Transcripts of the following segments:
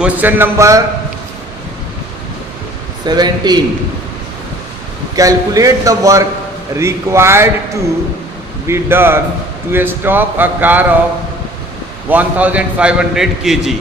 Question number 17. Calculate the work required to be done to stop a car of 1500 kg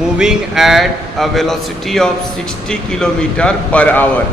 moving at a velocity of 60 km per hour.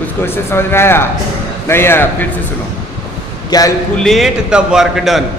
कुछ question समझ में आया? नहीं आया? फिर से सुनो. Calculate the work done.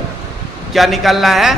क्या निकालना है?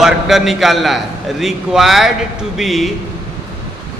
वर्क डन निकालना है. Required to be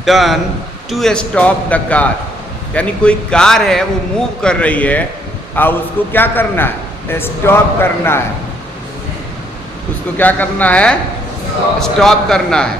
done to stop the car. यानी कोई कार है वो मूव कर रही है और उसको क्या करना है? स्टॉप करना है. उसको क्या करना है? स्टॉप करना है.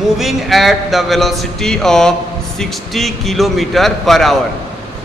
Moving at the velocity of 60 kilometre per hour.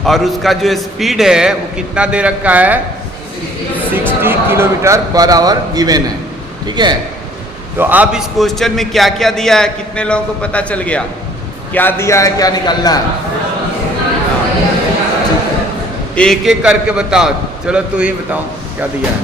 और उसका जो स्पीड है वो कितना दे रखा है? 60 किलोमीटर पर आवर गिवन है. ठीक है. तो अब इस क्वेश्चन में क्या क्या दिया है कितने लोगों को पता चल गया? क्या दिया है, क्या निकालना है? एक एक करके बताओ. चलो तू ही बताओ क्या दिया है.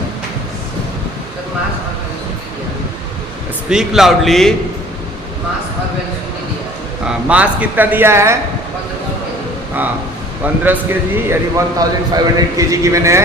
Speak loudly. हाँ, मास कितना दिया है? हाँ 15 kg यानी 1500 kg गिवन है.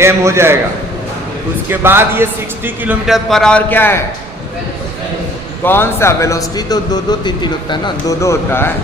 एम हो जाएगा. उसके बाद ये 60 किलोमीटर पर आवर क्या है? कौन सा वेलोसिटी? तो दो दो तीन तीन होता है ना, दो दो होता है.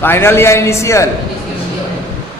फाइनल या इनिशियल?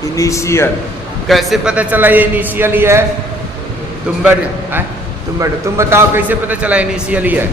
इनिशियल. कैसे पता चला ये इनिशियल ही है? तुम बैठो. तुम बताओ कैसे पता चला इनिशियल ही है?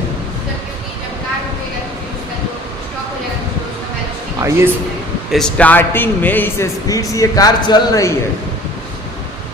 ये स्टार्टिंग में इस स्पीड से ये कार चल रही है.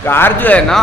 कार जो है ना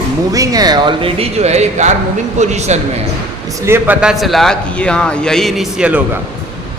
मूविंग है ऑलरेडी. जो है ये कार मूविंग पोजीशन में है, इसलिए पता चला कि ये हाँ यही इनिशियल होगा.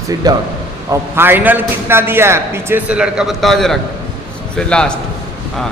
Sit down. और फाइनल कितना दिया है? पीछे से लड़का बताओ जरा से लास्ट. हाँ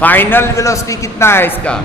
फाइनल वेलोसिटी कितना है इसका?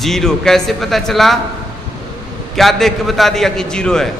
0. कैसे पता चला? क्या देख के बता दिया कि 0 है?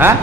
हाँ?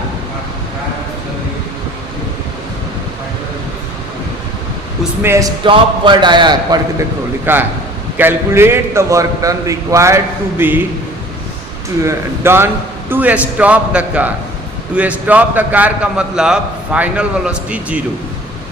उसमें स्टॉप वर्ड आया है, पढ़ के देखो. लिखा है calculate the work done required to be done to stop the car. To stop the car का मतलब फाइनल वेलोसिटी 0,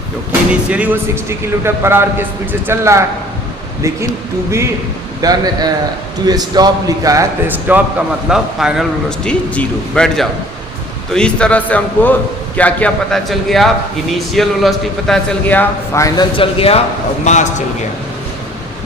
क्योंकि इनिशियली वो 60 किलोमीटर पर आवर के स्पीड से चल रहा है. लेकिन to be done to stop लिखा है तो स्टॉप का मतलब फाइनल वेलोसिटी 0. बैठ जाओ. तो इस तरह से हमको क्या क्या पता चल गया? इनिशियल वेलोसिटी पता चल गया, फाइनल चल गया और मास चल गया.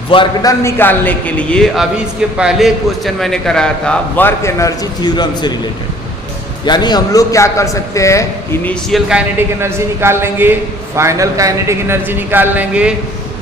वर्क डन निकालने के लिए अभी इसके पहले क्वेश्चन मैंने कराया था वर्क एनर्जी थ्योरम से रिलेटेड. यानी हम लोग क्या कर सकते हैं? इनिशियल काइनेटिक एनर्जी निकाल लेंगे, फाइनल काइनेटिक एनर्जी निकाल लेंगे,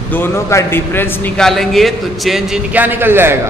दोनों का डिफरेंस निकालेंगे तो चेंज इन क्या निकल जाएगा?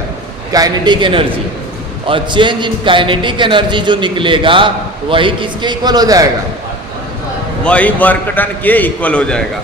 Kinetic energy. और चेंज इन काइनेटिक एनर्जी जो निकलेगा वही किसके इक्वल हो जाएगा? वही वर्क डन के इक्वल हो जाएगा.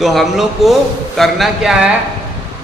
तो हम लोग को करना क्या है?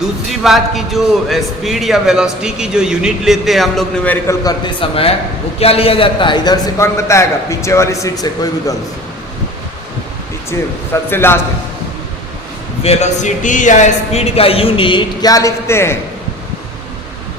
दूसरी बात की जो स्पीड या वेलोसिटी की जो यूनिट लेते हैं हम लोग न्यूमेरिकल करते समय, वो क्या लिया जाता है? इधर से कौन बताएगा? पीछे वाली सीट से कोई भी गर्ल्स. पीछे सबसे लास्ट. वेलोसिटी या स्पीड का यूनिट क्या लिखते हैं?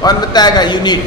कौन बताएगा यूनिट?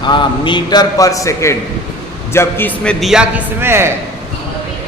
हाँ मीटर पर सेकेंड. जबकि इसमें दिया किसमें है?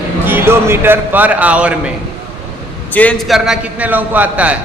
किलोमीटर पर आवर में. चेंज करना कितने लोगों को आता है?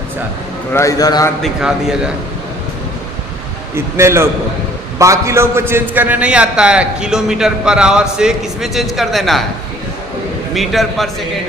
अच्छा थोड़ा इधर हाथ दिखा दिया जाए. इतने लोगों को. बाकी लोगों को चेंज करने नहीं आता है. किलोमीटर पर आवर से किसमें चेंज कर देना है? मीटर पर सेकेंड.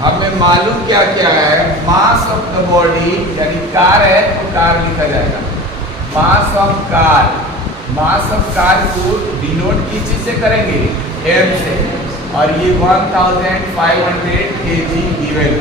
हमें मालूम क्या क्या है? मास ऑफ द बॉडी यानी कार है तो कार लिखा जाएगा. Mass of car. Mass of car को डिनोट किस चीज से करेंगे? एम से. और ये 1500 kg गिवन.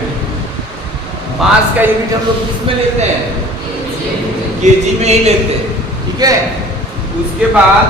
मास का यूनिट हम लोग किस में लेते हैं? केजी में ही लेते हैं. ठीक है. उसके बाद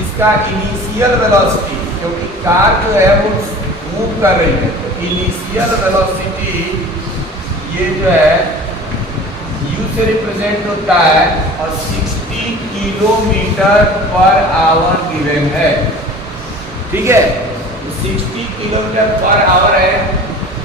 इसका इनिशियल वेलोसिटी, क्योंकि कार जो है वो मूव कर रही है, तो इनिशियल वेलोसिटी ये जो है u से रिप्रेजेंट होता है और 60 किलोमीटर पर आवर गिवन है. ठीक है. 60 किलोमीटर पर आवर है.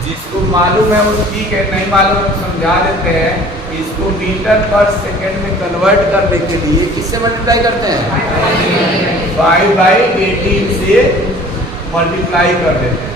जिसको मालूम है वो ठीक है, नहीं मालूम है समझा देते हैं। इसको मीटर पर सेकंड में कन्वर्ट करने के लिए किससे मल्टीप्लाई करते हैं? 5/18 से मल्टीप्लाई कर देते हैं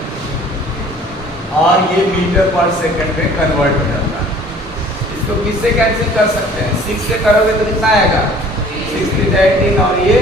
और ये मीटर पर सेकंड में कन्वर्ट हो जाता है। इसको किससे कैंसिल कर सकते हैं? 6 से करोगे तो कितना आएगा? 6 3 18 और ये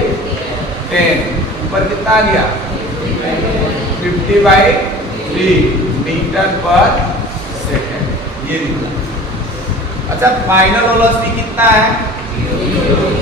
10, ऊपर कितना आ गया? 50/3 मीटर पर सेकंड, ये निकला। अच्छा, फाइनल वेलोसिटी कितना है?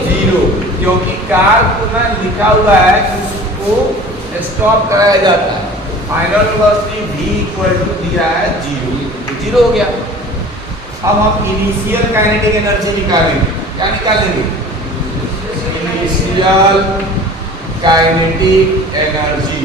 0, क्योंकि कार को ना लिखा हुआ है कि उसको स्टॉप कराया जाता है। Final velocity v equal to दिया है 0 हो गया। अब हम इनिशियल काइनेटिक एनर्जी निकालेंगे। क्या निकालेंगे? Initial kinetic energy.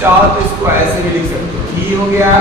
चाहो तो इसको ऐसे भी लिख सकते हो, ई हो गया,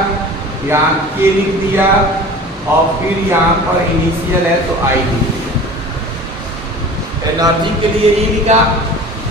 यहाँ के लिख दिया और फिर यहाँ पर इनिशियल है तो आई लिख दिया। एनर्जी के लिए ई लिखा,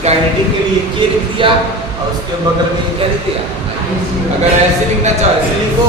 काइनेटिक के लिए के लिख दिया और उसके बगल में क्या लिख दिया। अगर ऐसे लिखना चाहो ऐसे लिखो,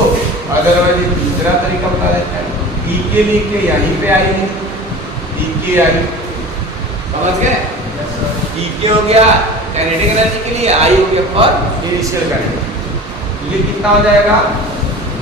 अदरवाइज दूसरा तरीका बता देता है। ई के लिख के यहीं पे आई लिख, ई के आई, समझ गए? ई के हो गया काइनेटिक एनर्जी के लिए, आई हो गया फॉर इनिशियल काइनेटिक। ये कितना हो जाएगा?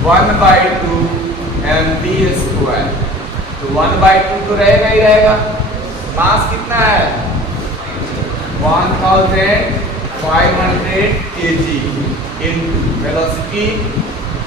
1/2 mv²। तो 1/2 तो रहेगा ही रहेगा। मास कितना है? 1500 kg इनटू वेलोसिटी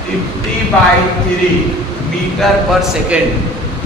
50/3 मीटर पर सेकेंड।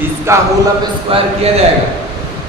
इसका होल ऑफ स्क्वायर किया जाएगा,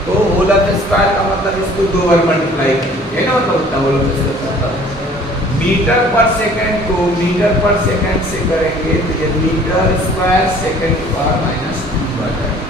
तो होल ऑफ स्क्वायर का मतलब इसको 2 बार मल्टीप्लाई है ना, मतलब होल ऑफ स्क्वायर। मीटर पर सेकंड को मीटर पर सेकंड से करेंगे तो ये मीटर स्क्वायर सेकंड की पावर -2 बन जाएगा।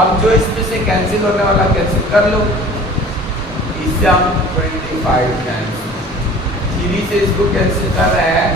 अब जो इसमें से कैंसिल होने वाला कैंसिल कर लो, इससे हम 25 कैंसिल, 3 से इसको कैंसिल कर रहे हैं,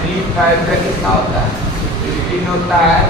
3 5 का कितना होता है? 15 होता है,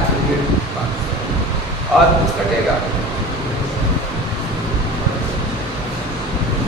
और कुछ कटेगा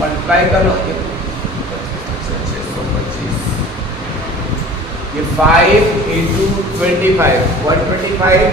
मल्टीप्लाई करो, 625, ये 5 × 25 125,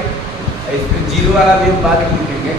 इसमें 0 वाला भी हम बाद में लिखेंगे।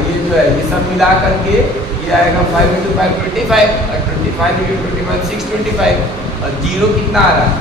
ये जो है ये सब मिला करके ये आएगा 5 × 5 25 और 25 × 25 625 और 0 कितना आ रहा है?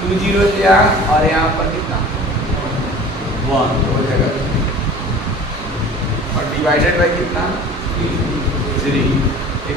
2 0 दिया और यहाँ पर कितना 1 तो हो जाएगा और डिवाइडेड बाय कितना 3।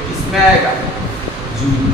किसमें आएगा? Joule,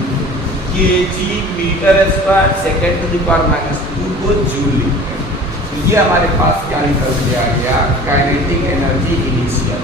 kg metre square second to the power -2 को जूल लिखते हैं। तो ये हमारे पास क्या निकल के आ गया? Kinetic energy initial.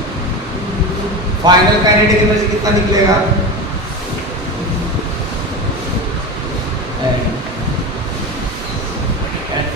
Final kinetic energy कितना निकलेगा?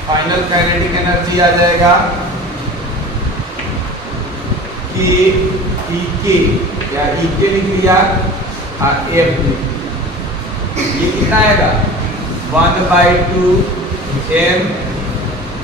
फाइनल काइनेटिक एनर्जी आ जाएगा कि के या के लिख लिया, एफ ये कितना आएगा? 1/2 m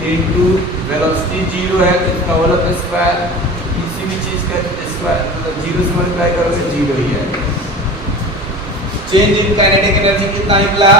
इंटू वेलोसिटी 0 है तो इसका होल ऑफ स्क्वायर, किसी भी चीज का स्क्वायर मतलब 0 से मल्टीप्लाई करोगे 0 ही है। चेंज इन काइनेटिक एनर्जी कितना निकला?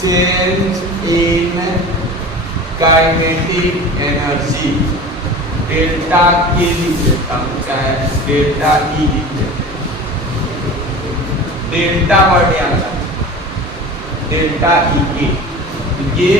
Change in kinetic energy delta के लिख देता हूँ, चाहे डेल्टा ई लिख देते हैं। डेल्टा वर्ड यहाँ था, डेल्टा ई के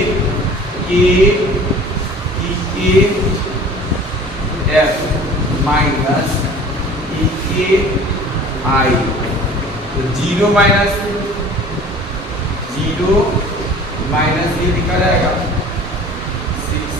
एफ माइनस ई के आई, तो 0 माइनस ये लिखा जाएगा 6।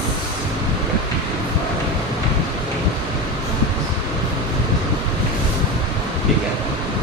ठीक है,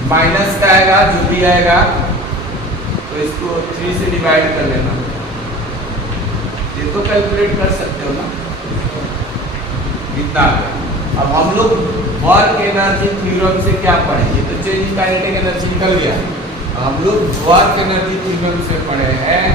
माइनस का आएगा जो भी आएगा तो इसको 3 से डिवाइड कर लेना। ये तो कैलकुलेट कर सकते हो ना कितना। अब हम लोग वर्क एनर्जी थ्योरम से क्या पढ़े? ये तो चेंज काइनेटिक एनर्जी निकल गया। हम लोग वर्क एनर्जी थ्योरम से पढ़े हैं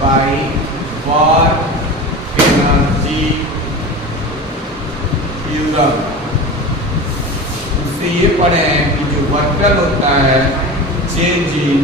बाय वर्क एनर्जी थ्योरम। उससे ये पढ़े हैं कि जो वर्क होता है चेंज इन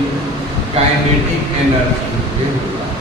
काइनेटिक एनर्जी होता है।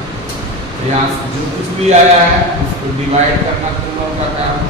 यहाँ से जो कुछ भी आया है उसको डिवाइड करना कूलम का काम,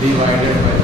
डिवाइडेड बाय,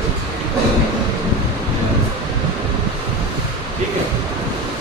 ठीक है।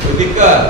तो दिक्कत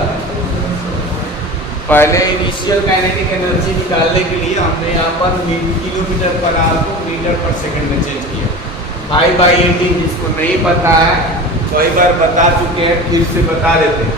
पहले इनिशियल काइनेटिक एनर्जी निकालने के लिए हमने यहाँ पर किलोमीटर पर आवर को मीटर पर सेकंड में चेंज किया। 5/18 जिसको नहीं पता है कई बार बता चुके हैं, फिर से बता देते हैं।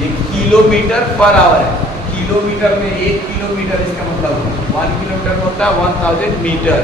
ये किलोमीटर पर आवर है, किलोमीटर में 1 किलोमीटर इसका मतलब 1 किलोमीटर होता है 1000 मीटर,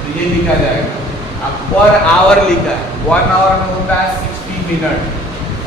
तो ये लिखा जाएगा। अब पर आवर लिखा है, 1 आवर में होता है 60 मिनट,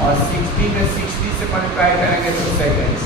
और 60 में 60 से मल्टीप्लाई करेंगे तो सेकेंड्स।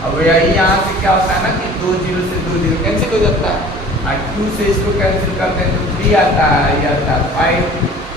अब यही यहाँ से क्या होता है ना कि 2 0 से 2 0 कैंसिल हो जाता है, और 2 से इसको कैंसिल करते हैं तो 3 आता है, ये आता है 5,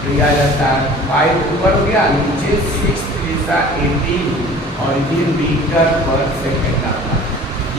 तो ये आ जाता है 5 ऊपर हो गया, नीचे 6 3 18, और ये मीटर पर सेकेंड आता है।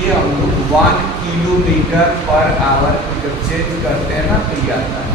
ये हम लोग 1 किलोमीटर पर आवर जब चेंज करते हैं ना तो ये आता है,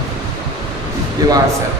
ये वहाँ से आता है।